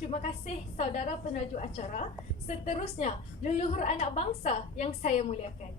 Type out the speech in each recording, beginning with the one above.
Terima kasih saudara penerju acara. Seterusnya, leluhur anak bangsa yang saya muliakan.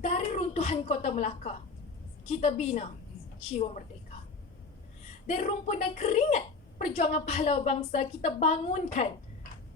Dari runtuhan kota Melaka, kita bina jiwa merdeka. Dari rumput dan keringat perjuangan pahlawan bangsa, kita bangunkan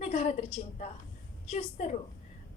negara tercinta. Justeru,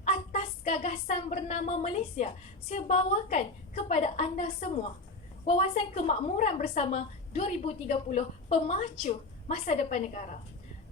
atas gagasan bernama Malaysia, saya bawakan kepada anda semua Wawasan Kemakmuran Bersama 2030, pemacu masa depan negara.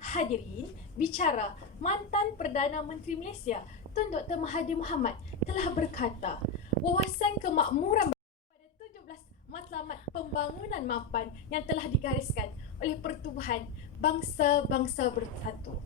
Hadirin, bicara mantan Perdana Menteri Malaysia Tun Dr. Mahathir Mohamad telah berkata, wawasan kemakmuran pada 17 matlamat pembangunan mapan yang telah digariskan oleh Pertubuhan Bangsa-Bangsa Bersatu.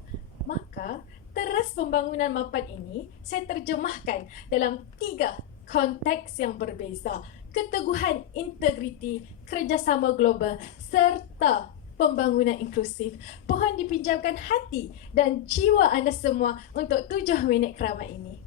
Maka, teras pembangunan mapan ini saya terjemahkan dalam 3 konteks yang berbeza: keteguhan integriti, kerjasama global serta pembangunan inklusif. Pohon dipinjamkan hati dan jiwa anda semua untuk 7 minit keramat ini.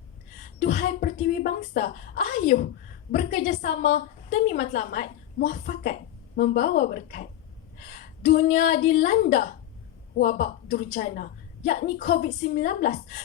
Duhai pertiwi bangsa, ayuh bekerjasama demi matlamat, muafakat membawa berkat. Dunia dilanda wabak durjana, yakni COVID-19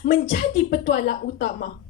menjadi petualang utama.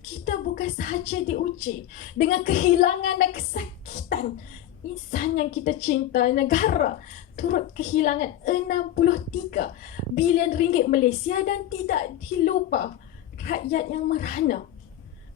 Kita bukan sahaja diuji dengan kehilangan dan kesakitan insan yang kita cinta. Negara turut kehilangan 63 bilion ringgit Malaysia dan tidak dilupa rakyat yang merana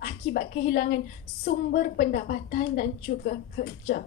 akibat kehilangan sumber pendapatan dan juga kerja.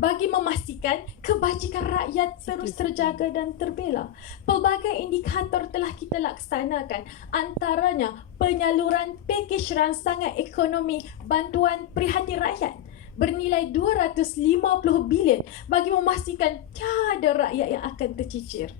Bagi memastikan kebajikan rakyat terus terjaga dan terbela, pelbagai indikator telah kita laksanakan, antaranya penyaluran pakej rangsangan ekonomi bantuan prihatin rakyat bernilai 250 bilion bagi memastikan tiada rakyat yang akan tercicir.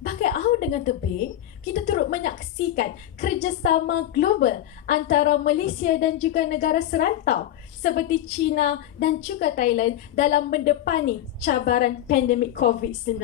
Bagai aur dengan tebing, kita turut menyaksikan kerjasama global antara Malaysia dan juga negara serantau seperti China dan juga Thailand dalam mendepani cabaran pandemik COVID-19.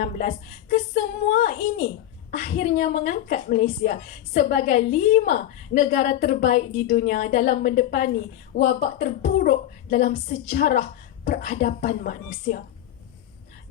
Kesemua ini akhirnya mengangkat Malaysia sebagai 5 negara terbaik di dunia dalam mendepani wabak terburuk dalam sejarah peradaban manusia.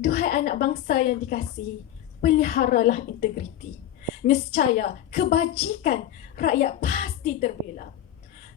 Duhai anak bangsa yang dikasihi, peliharalah integriti. Nescaya kebajikan rakyat pasti terbela.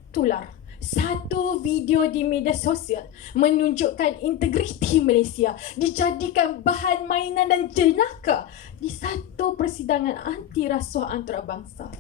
Tular satu video di media sosial menunjukkan integriti Malaysia dijadikan bahan mainan dan jenaka di satu persidangan anti rasuah antarabangsa.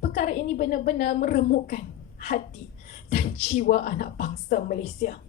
Perkara ini benar-benar meremukkan hati dan jiwa anak bangsa Malaysia.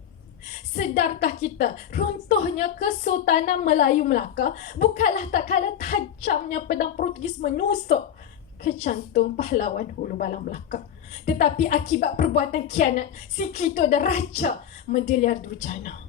Sedarkah kita runtuhnya Kesultanan Melayu Melaka bukanlah tak kalah tajamnya pedang Portugis menusuk ke jantung pahlawan Hulu Balang Melaka, tetapi akibat perbuatan khianat si Kito dan Raja Mendiliar Durjana.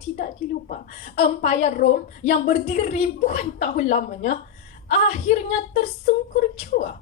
Tidak dilupa, Empayar Rom yang berdiri ribuan tahun lamanya akhirnya tersungkur jua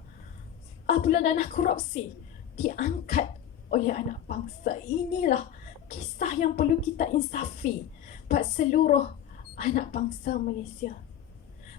apabila dana korupsi diangkat oleh anak bangsa. Inilah kisah yang perlu kita insafi buat seluruh anak bangsa Malaysia,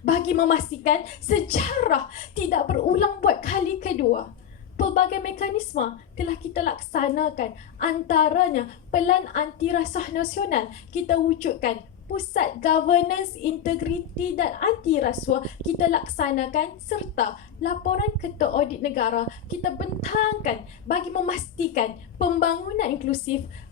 bagi memastikan sejarah tidak berulang buat kali kedua. Pelbagai mekanisme telah kita laksanakan, antaranya Pelan Anti Rasuah Nasional kita wujudkan, Pusat Governance Integriti dan Anti Rasuah kita laksanakan, serta laporan Ketua Audit Negara kita bentangkan bagi memastikan pembangunan inklusif,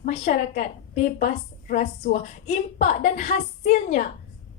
masyarakat bebas rasuah. Impak dan hasilnya,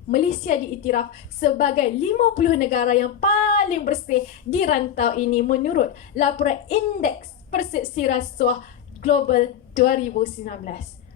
Malaysia diiktiraf sebagai 50 negara yang paling bersih di rantau ini menurut laporan Indeks Persepsi Rasuah Global 2019.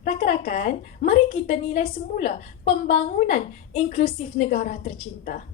Rakan-rakan, mari kita nilai semula pembangunan inklusif negara tercinta.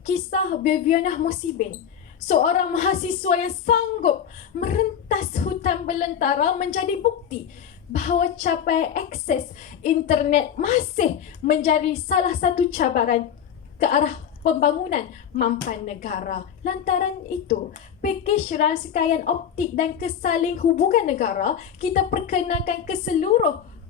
Kisah Viviana Mosibin, seorang mahasiswa yang sanggup merentas hutan belantara, menjadi bukti bahawa capaian akses internet masih menjadi salah satu cabaran ke arah pembangunan mampan negara. Lantaran itu, pakej rangkaian optik dan kesaling hubungan negara kita perkenalkan ke seluruh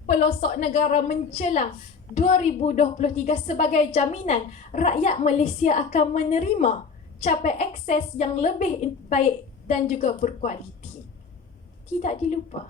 pelosok negara menjelang 2023 sebagai jaminan rakyat Malaysia akan menerima capai akses yang lebih baik dan juga berkualiti. Tidak dilupa,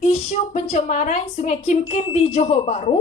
isu pencemaran Sungai Kim Kim di Johor Bahru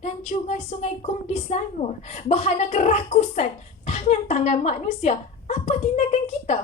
dan sungai-sungai Kong di Selangor. Bahana kerakusan tangan-tangan manusia. Apa tindakan kita?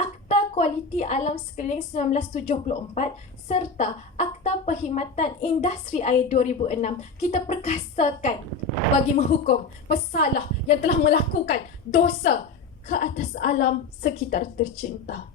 Akta Kualiti Alam Sekeliling 1974 serta Akta Perkhidmatan Industri Air 2006 kita perkasakan bagi menghukum pesalah yang telah melakukan dosa ke atas alam sekitar tercinta.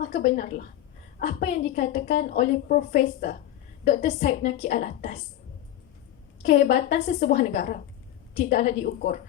Maka benarlah apa yang dikatakan oleh Profesor Dr. Syed Naqi Alatas. Kehebatan sesebuah negara tidaklah diukur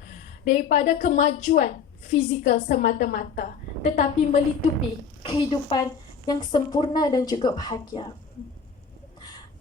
daripada kemajuan fizikal semata-mata, tetapi melitupi kehidupan yang sempurna dan juga bahagia.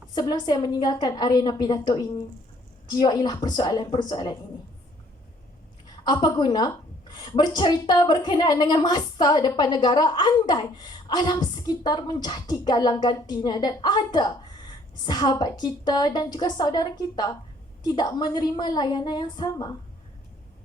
Sebelum saya meninggalkan arena pidato ini, jiwailah persoalan-persoalan ini. Apa guna bercerita berkenaan dengan masa depan negara andai alam sekitar menjadi galang gantinya dan ada sahabat kita dan juga saudara kita tidak menerima layanan yang sama?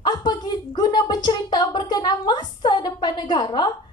Apa guna bercerita berkenaan masa depan negara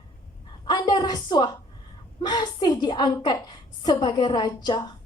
anda rasuah masih diangkat sebagai raja?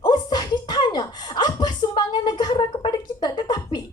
Usah ditanya apa sumbangan negara kepada kita, tetapi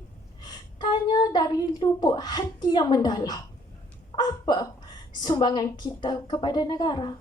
tanya dari lubuk hati yang mendalam. Apa sumbangan kita kepada negara?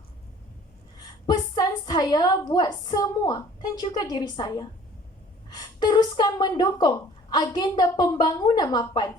Pesan saya buat semua dan juga diri saya, teruskan mendukung agenda pembangunan mapan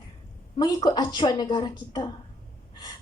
mengikut acuan negara kita.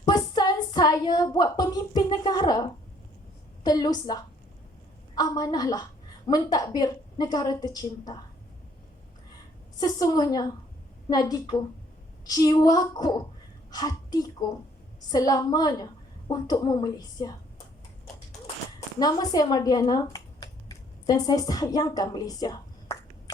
Pesan saya buat pemimpin negara, teluslah, amanahlah mentadbir negara tercinta. Sesungguhnya nadiku, jiwaku, hatiku selamanya untukmu Malaysia. Nama saya Mardiana dan saya sayangkan Malaysia.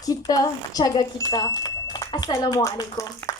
Kita jaga kita. Assalamualaikum.